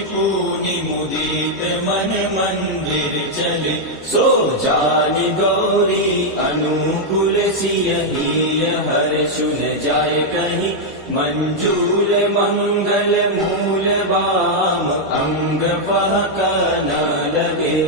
पूनि मुदित मन मंदिर चले सो जानि गौरी अनुकूल सिय हिय हर्षु न जाय कहीं मंजूर मंगल मूल वाम अंग फहका न लगे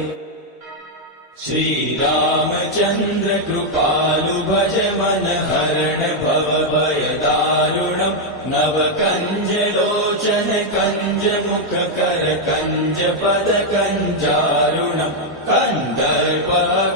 श्री रामचंद्र कृपालु भज मन हरण भव भय दारुणम् नव कंज लोचन कंज मुख कर कंज पद कंजारुणम् कंदर्प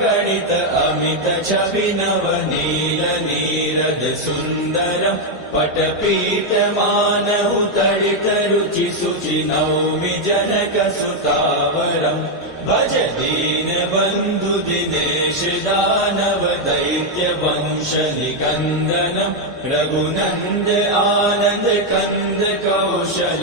गणित अमित छवि नव नील नीरद सुंदरम् पटपीठ मानहु तडित रुचि सुचि नौमि जनक सुतावरम् भज दीन बंधु दिनेश दानव दैत्य वंश निकंदनम् रघुनंद आनंद कंद कौशल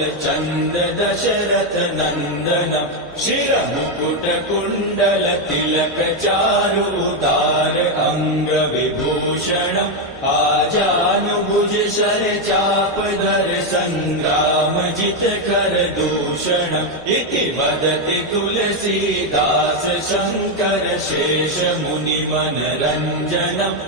चंद दशरथ नंदनम् शिर मुकुट कुंडल तिलक चारु उदार अंग विभूषणम् आजानुभुज शर चाप धर संग्राम जित कर दूषणम् इति वदति तुलसीदास शङ्कर शेष मुनिमनरञ्जनम्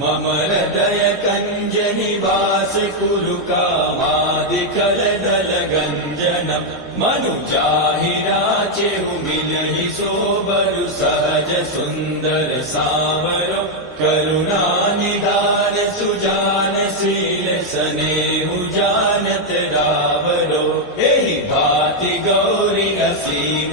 मम हृदय कञ्ज निवास कुरु कामादिकलदलगञ्जनम् मनुजाहिराचेहु मिलहि सोबरु सहज सुन्दर सावरो करुणा निदान सुजान शील स्नेहु जानत रावरो एहि भाति गौरी असीम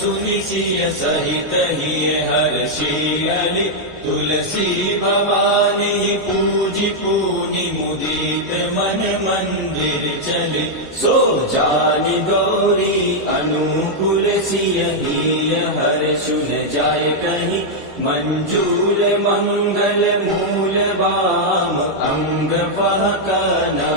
सुनिसिय सहित हिय हर्षियलि तुलसी भवानी पूजि पूनि मुदित मन मंदिर चले सो जानि गौरी अनुकूल सिय हिय हर्षु न जाय कहीं मंजूर मंगल मूल वाम अंग फहका न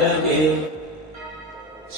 लगे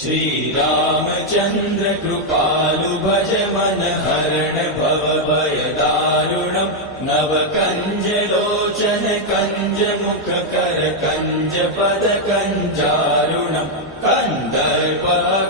श्री रामचंद्र कृपालु भज मन हरण भव भय दारुणम् नव कंज लोचन कंज मुख कर कंज पद कंजारुणम् कंदर्प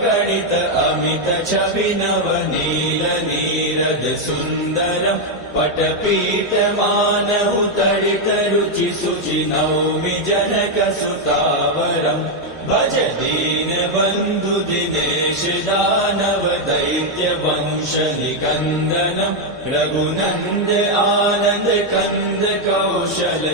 गणित अमित छवि नव नील नीरद सुंदरम् पटपीठ मानहु तडित रुचि सुचि नौमि जनक सुतावरम् भज दीन बंधु दिनेश दानव दैत्य वंश निकंदनम् रघुनंद आनंद कंद कौशल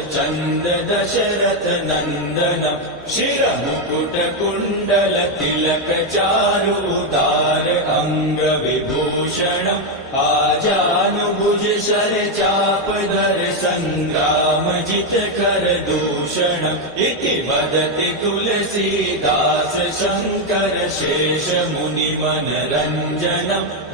चंद दशरथ नंदनम् शिर मुकुट कुंडल तिलक चारु उदार अंग विभूषणम् आजानुभुज शर चाप धर संग्राम जित कर दूषणम् इति वदति तुलसीदास शङ्कर शेष मुनिमनरञ्जनम्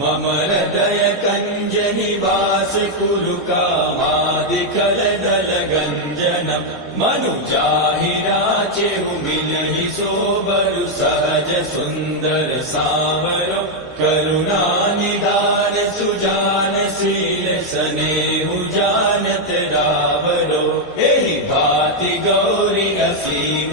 मम हृदय कञ्ज निवास कुरु कामादिकलदलगञ्जनम् मनुजाहिराचेहु मिलहि सोबरु सहज सुन्दर सावरो करुणा निदान सुजान शील स्नेहु जानत रावरो एहि भाति गौरी असीम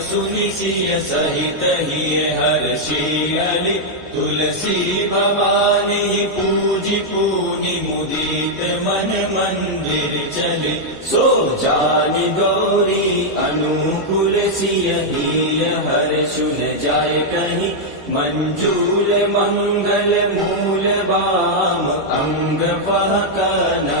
सुनिसिय सहित हिय हर्षियलि तुलसी भवानी पूजि पूनि मुदित मन मंदिर चले सो जानि गौरी अनुकूल सिय हिय हर्षु न जाय कहीं मंजूर मंगल मूल वाम अंग फहका न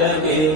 लगे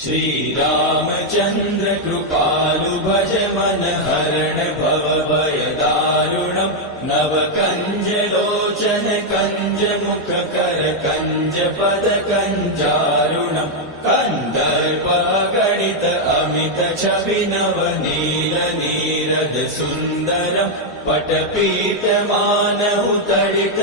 श्री रामचंद्र कृपालु भज मन हरण भव भय दारुण दारुणम् नव कञ्जलोचन कञ्ज मुख कर कञ्ज पद कञ्जारुणम् कन्दर्प गणित अमित छवि नव नील नीरद सुन्दरम् पटपीठ मानव तडित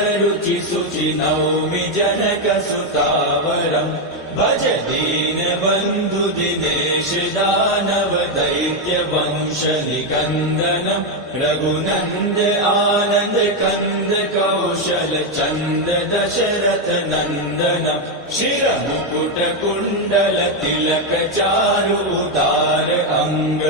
रुचि सुचि नौमि जनक सुतावरम् भज दीन बन्धु दिनेश दानव दैत्य वंश निकन्दनम् रघुनन्द आनन्द कन्द कौशल चन्द दशरथ नन्दनम् शिर मुकुट कुण्डल तिलक चारु उदार अंग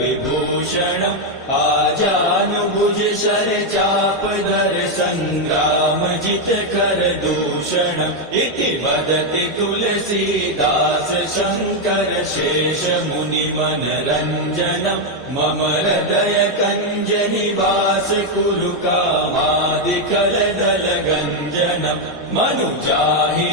विभूषणम् आजानुभुज शर चाप धर संग्राम जित कर दूषणम् इति वदति तुलसीदास शङ्कर शेष मुनि मनरञ्जनम् मम हृदय कञ्ज निवास कुरु कामादिकल दल गञ्जनम् मनुजाहि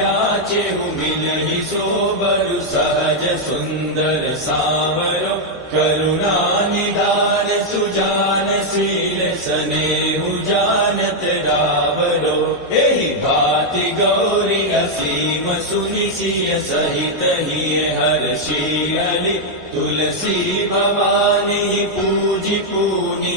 राचेहु मिलहि सोबरु सहज सुन्दर सावरो करुणा निधान सुजान शील स्नेहु जानत रावरो एहि भाति गौरी असीम सुनि सिय सहित हिय हर्षि अली तुलसी भवानी पूजि पूनि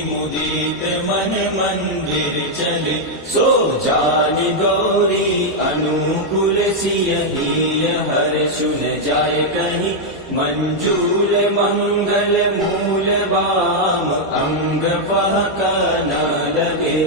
मुदित मन मंदिर चले सो जानि गौरी अनुकूल सिय हिय हर्षु न जाय कहीं मंजूर मंगल मूल वाम अंग फहका न लगे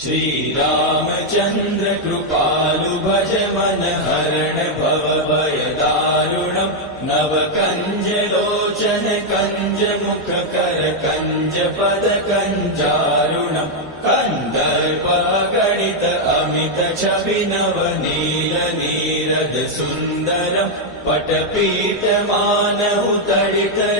श्री रामचंद्र कृपालु भज मन हरण भव भय दारुणम् नव कंज लोचन कंज मुख कर कंज पद कंजारुणम् कन्दर्प गणित अमित छवि नव नील नीरद सुन्दरम् पटपीठ मानव तडित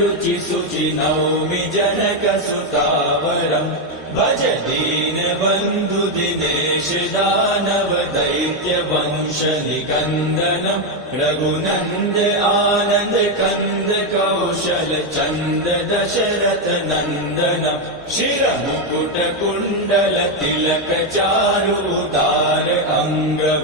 रुचि सुचि नौमि जनक सुतावरम् भज दीन बन्धु दिनेश दानव दैत्य वंश निकन्दनम् रघुनन्द आनन्द कन्द कौशल चन्द दशरथ नन्दनम् शिर मुकुट कुण्डल तिलक चारु उदार अंग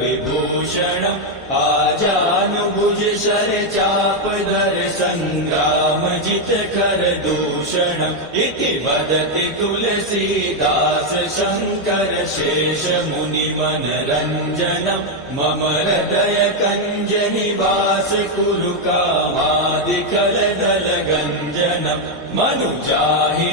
विभूषणम् आजानुभुज शर चाप धर संग्राम जित कर दूषणम् इति वदति तुलसीदास शङ्कर शेष मुनि मनरञ्जनम् मम हृदय कञ्ज निवास कुरु कामादिकल दल गञ्जनम् मनुजाहि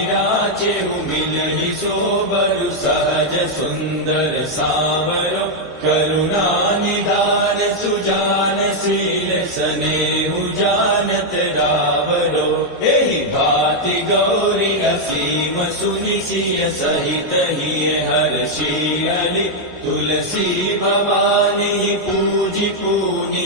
राचेहु मिलहि सोबरु सहज सुन्दर सावरो करुणा निधान सुजान शील स्नेहु जानत रावरो एहि भाति गौरी असीम सुनि सिय सहित हिय हर्षि अली तुलसी भवानी पूजि पूनि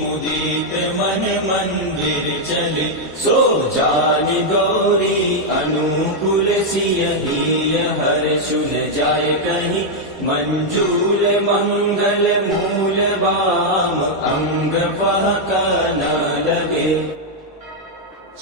मुदित मन मंदिर चले सो जानि गौरी अनुकूल सिय हिय हर्षु न जाय कहीं मंजूर मंगल मूल वाम अंग फहका न लगे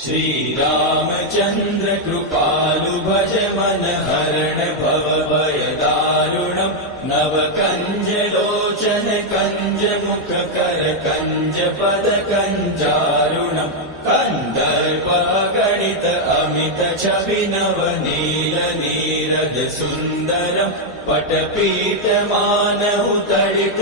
श्री रामचंद्र कृपालु भज मन हरण भव भय दारुणम् नव कंज लोचन कंज मुख कर कंज पद कंजारुणम् कन्दर्प गणित अमित छवि नव नील नीरद सुन्दरम् पटपीठ मानव तडित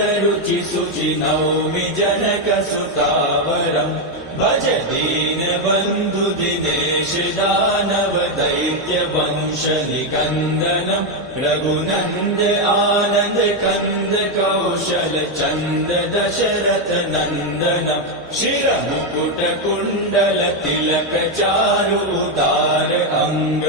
रुचि सुचि नौमि जनक सुतावरम् भज दीन बन्धु दिनेश दानव दैत्य वंश निकन्दनम् रघुनन्द आनन्द कन्द कौशल चन्द दशरथ नन्दनम् शिर मुकुट कुण्डल तिलक चारु उदार अंग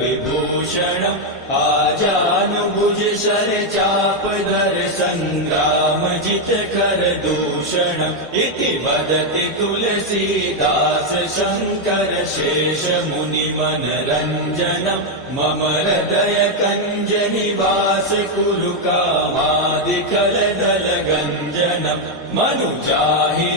विभूषणम् आजानुभुज शर चाप धर संग्राम जित कर दूषणम् इति वदति तुलसीदास शङ्कर शेष मुनि मनरञ्जनम् मम हृदय कञ्ज निवास कुरु कामादिकल दल गञ्जनम् मनुजाहि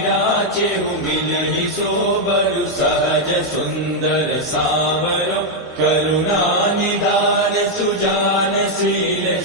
राचेहु मिलहि सोबरु सहज सुन्दर सावरो करुणा निधान सुजान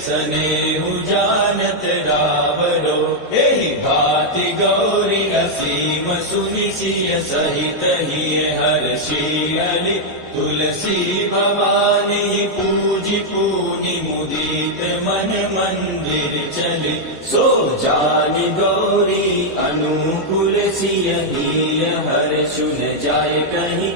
सनेहु जानत रावरो एहि भांति गौरी असीम सुनि सिय सहित हिय हर्षियलि तुलसी भवानी पूजि पूनि मुदित मन मंदिर चले सो जानि गौरी अनुकूल सिय हिय हर्षुन जाय कहीं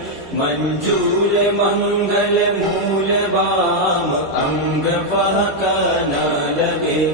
मंजूर मंगल मूल वाम अंग पहका न लगे।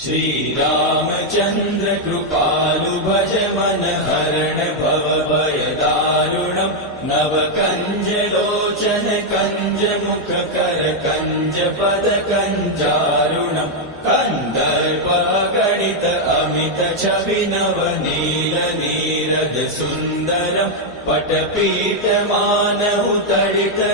श्री रामचंद्र कृपालु भज मन हरण भव भय दारुणम नव कंज लोचन कंज मुख कर कंज पद कंजारुणम कंदर्प गणित अमित छवि नव नील नीरद सुंदरम पटपीठ मानहु तडित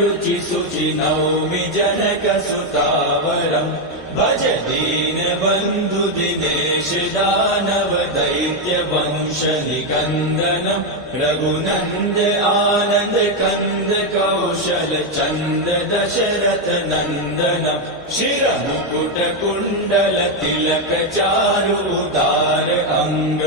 रुचि सुचि नौमि जनक सुतावरम भज दीन बंधु दिनेश दानव दैत्य वंश निकंदनम रघुनंद आनंद कंद कौशल चंद दशरथ नंदनम शिर मुकुट कुंडल तिलक चारु उदार अंग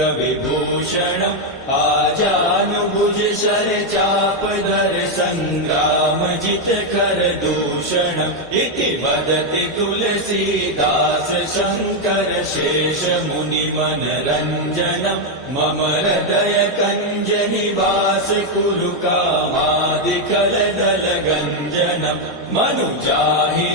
विभूषणम आजानुभुज शर चाप धर संग्राम जित कर दूषणम इति वदति तुलसीदास शंकर शेष मुनि मनरंजनम मम हृदय कंज निवास कुरु कामादिकल दल गंजनम मनु जाहि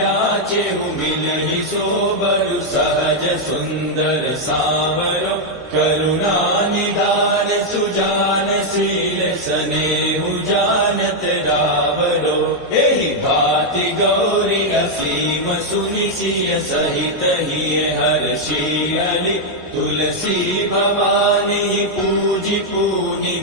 राचेहु मिलहि सोबरु सहज सुंदर सावरो करुणा निधान सुजान शील सनेहु जानत रावरो एहि भांति गौरी असीम सुनि सिय सहित हिय हर्षियलि तुलसी भवानी पूजि पूनि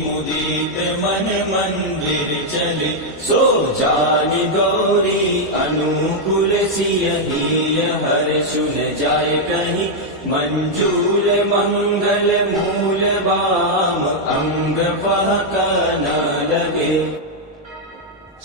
मुदित मन मंदिर चले सो जानि गौरी अनुकूल सिय हिय हर्षुन जाय कहीं मंजूर मंगल मूल वाम अंग पहका न लगे।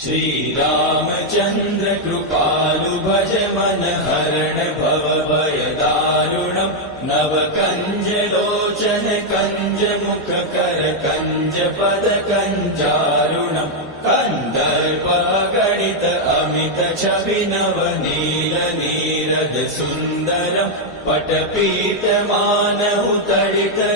श्री रामचंद्र कृपालु भज मन हरण भव भय दारुणम नव कंज लोचन कंज मुख कर कंज पद कंजारुणम कंदर्प गणित अमित छवि नव नील नीरद सुंदरम पटपीठ मानहु तडित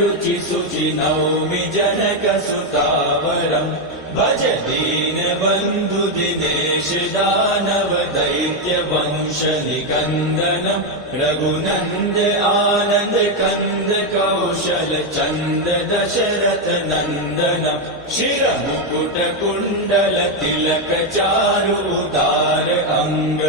रुचि सुचि नौमि जनक सुतावरम भज दीन बंधु दिनेश दानव दैत्य वंश निकंदनम रघुनंद आनंद कंद कौशल चंद दशरथ नंदनम शिर मुकुट कुंडल तिलक चारु उदार अंग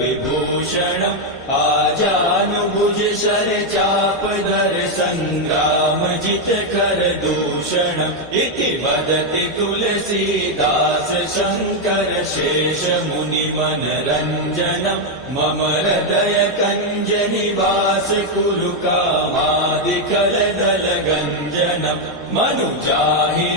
विभूषणम आजानुभुज शर चाप धर संग्राम जित कर दूषणम इति वदति तुलसीदास शंकर शेष मुनि मनरंजनम मम हृदय कंज निवास कुरु कामादिकल दल गंजनम मनु जाहि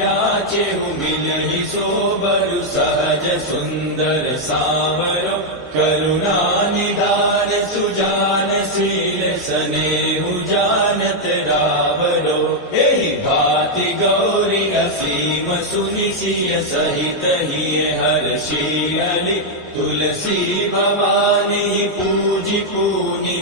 राचेहु मिलहि सोबरु सहज सुंदर सावरो करुणा निधान सुजान शील सनेहु जानत रावरो एहि भांति गौरी असीम सुनि सिय सहित हिय हर्षियलि तुलसी भवानी पूजि पूनि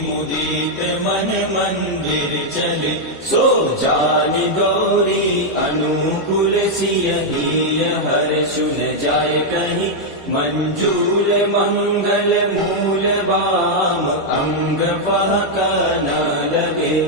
मुदित मन मंदिर चले सो जानि गौरी अनुकूल सिय हिय हर्षुन जाय कहीं मंजूर मंगल मूल वाम अंग पहका न लगे।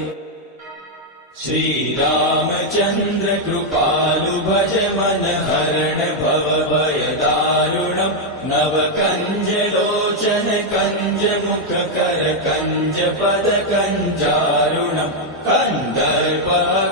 श्री रामचंद्र कृपालु भज मन हरण भव भय दारुणम नव कंज लोचन कंज मुख कर कंज पद कंजारुणम कंदर्प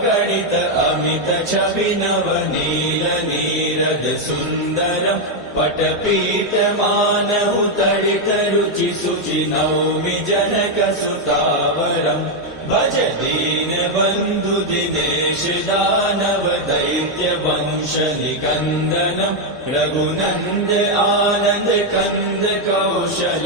गणित अमित छवि नव नील नीरद सुंदरम पटपीठ मानहु तडित रुचि सुचि नौमि जनक सुतावरम भज दीन बंधु दिनेश दानव दैत्य वंश निकंदनम रघुनंद आनंद कंद कौशल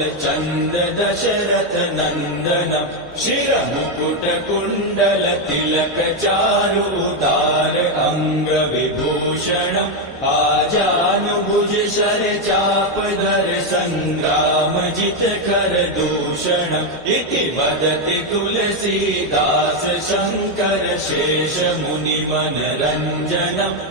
चंद दशरथ नंदनम शिर मुकुट कुंडल तिलक चारु उदार अंग विभूषणम आजानुभुज शर चाप धर संग्राम जित कर दूषणम इति वदति तुलसीदास शंकर शेष मुनि मनरंजनम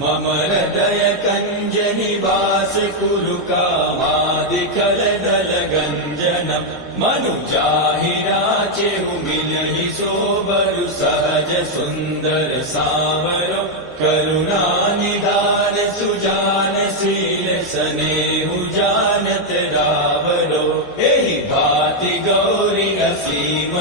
मम हृदय कंज निवास कुरु कामादिकल दल गंजनम मनुजाहि राचेहु मिलहि सोबरु सहज सुंदर सावरो करुणा निधान सुजान शील सनेहु जानत रावरो एहि भांति गौरी असीम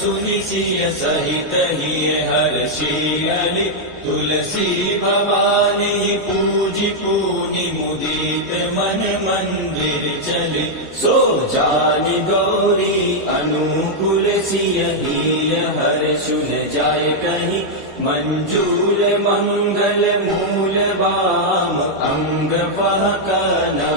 सुनि सिय सहित हिय हर्षि अली तुलसी भवानी पूजि पूनि मुदित मन मंदिर चले सो जानि गौरी अनुकूल सिय हिय हर्षु न जाय कहीं मंजूर मंगल मूल वाम अंग फहका न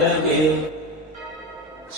लगे।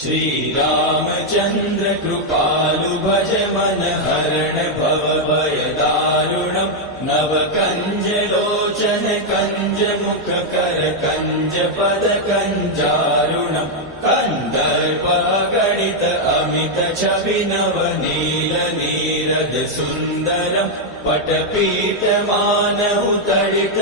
श्री रामचंद्र कृपालु भज मन हरण भव भय दारुणम नव कंज लोचन कंज मुख कर कंज पद कंजारुणम कंदर्प गणित अमित छवि नव नील नीरद सुंदरम पटपीठ मानहु तड़ित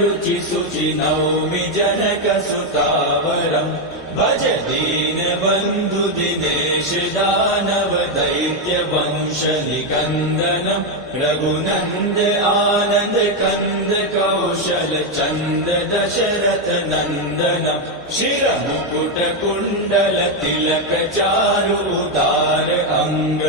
रुचि सुचि नौमि जनक सुतावरम भज दीन बंधु दिनेश दानव दैत्य वंश निकंदनम रघुनंद आनंद कंद कौशल चंद दशरथ नंदनम शिर मुकुट कुंडल तिलक चारु उदार अंग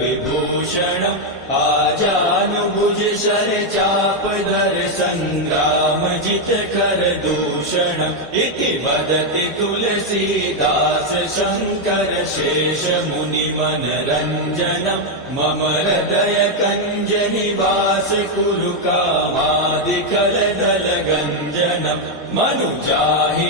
विभूषणम आजानुभुज शर चाप धर संग्राम जित कर दूषणम इति वदति तुलसीदास शंकर शेष मुनि मनरंजनम मम हृदय कंज निवास कुरु कामादिकल दल गंजनम मनुजाहि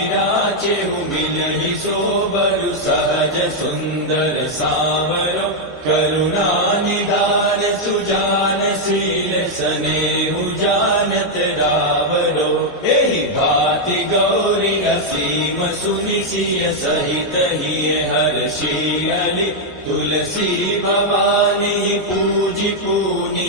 राचेहु मिलहि सोबरु सहज सुंदर सावरो करुणा निधान सुजान शील सनेहु जानत रावरो एहि भांति गौरी असीम सुनि सिय सहित हिय हर्षि अली तुलसी भवानी पूजि पूनि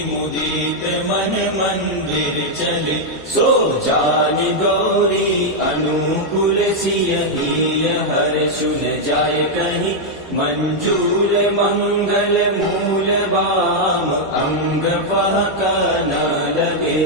मुदित मन मंदिर चले सो जानि गौरी अनुकूल सिय हिय हर्षु न जाय कहीं मंजूर मंगल मूल वाम अंग फहका न लगे।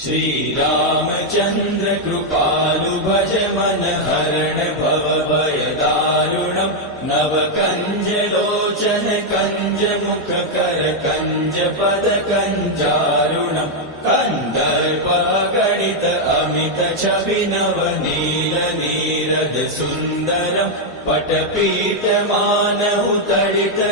श्री रामचंद्र कृपालु भज मन हरण भव भय दारुणम नव कंज लोचन कंज मुख कर कंज पद कंजारुणम कंदर्प गणित अमित छवि नव नील नीरद सुंदरम पटपीठ मानहु तड़ित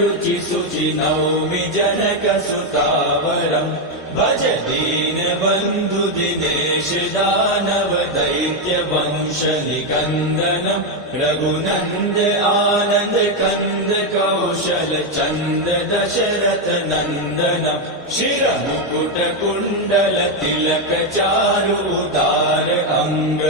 रुचि सुचि नौमि जनक सुतावरम भज दीन बंधु दिनेश दानव दैत्य वंश निकंदनम रघुनंद आनंद कंद कौशल चंद दशरथ नंदनम शिर मुकुट कुंडल तिलक चारु उदार अंग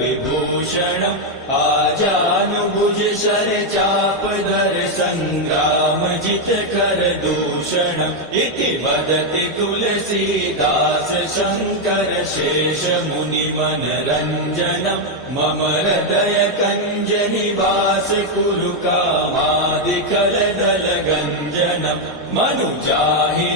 विभूषणम आजानुभुज शर चाप धर संग्राम जित कर दूषणम इति वदति तुलसीदास शंकर शेष मुनि मनरंजनम मम हृदय कंज निवास कुरु कामादिकल दल गंजनम मनुजाहि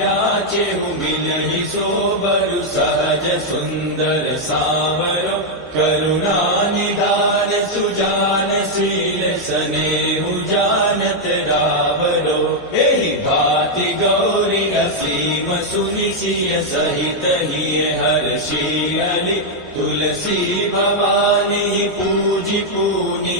राचेहु मिलहि सोबरु सहज सुंदर सावरो करुणा निधान सुजान शील सनेहु जानत रावरो एहि भांति गौरी असीम सुनि सिय सहित हिय हर्षि अली तुलसी भवानी पूजी पूनि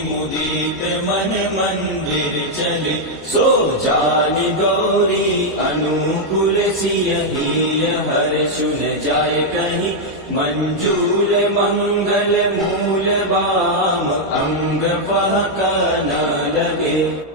मुदित मन मंदिर चले सो जानि गौरी अनुकूल सिय हिय हर्षुन जाय कहीं मंजूर मंगल मूल वाम अंग फहका न लगे।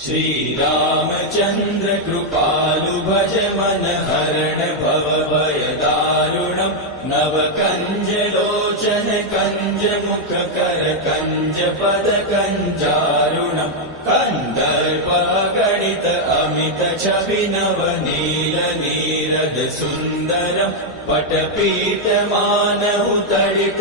श्री रामचंद्र कृपालु भज मन हरण भव भय दारुणम् नव कंज लोचन कंज मुख कर कंज पद कंजारुणम् कंदर्प गणित अमित छवि नव नील नीरद सुंदरम् पटपीठ मानहु तडित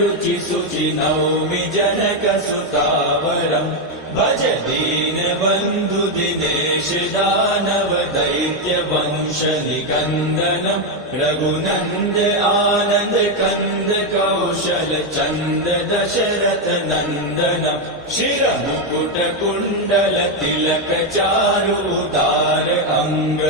रुचि सुचि नौमि जनक सुतावरम् भज दीन बंधु दिनेश दानव दैत्य वंश निकंदनम रघुनंद आनंद कंद कौशल चंद दशरथ नंदनम शिर मुकुट कुंडल तिलक चारु उदार अंग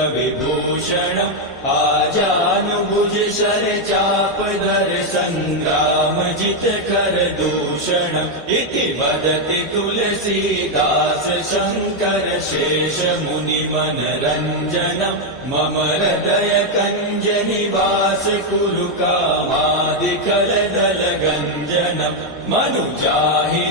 विभूषणम आजानुभुज शर चाप धर संग्राम जित कर दूषणम इति वदति तुलसीदास शंकर शेष मुनि मनरंजनम मम हृदय कंज निवास कुरु कामादिकल दल गंजनम मनुजाहि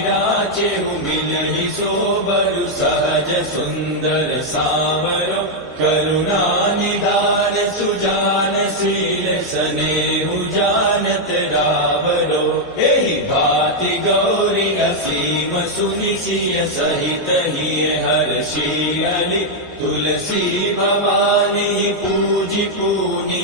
राचेहु मिलहि सोबरु सहज सुंदर सावरो करुणा निधान सुजान शील सनेहु जानत रावरो एहि भाति गौरी असीम सुनि सिय सहित हिय हर्षि अली तुलसी भवानी पूजी पूनि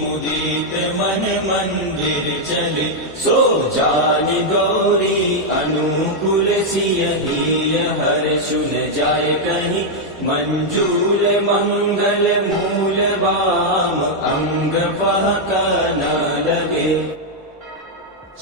मुदित मन मंदिर चले सो जानि गौरी अनुकूल सिय हिय हर्षुन जाय कहीं मंजूर मंगल मूल वाम अंग फहका न लगे।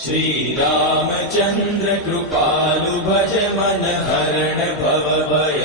श्री रामचंद्र कृपालु भज मन हरण भव भय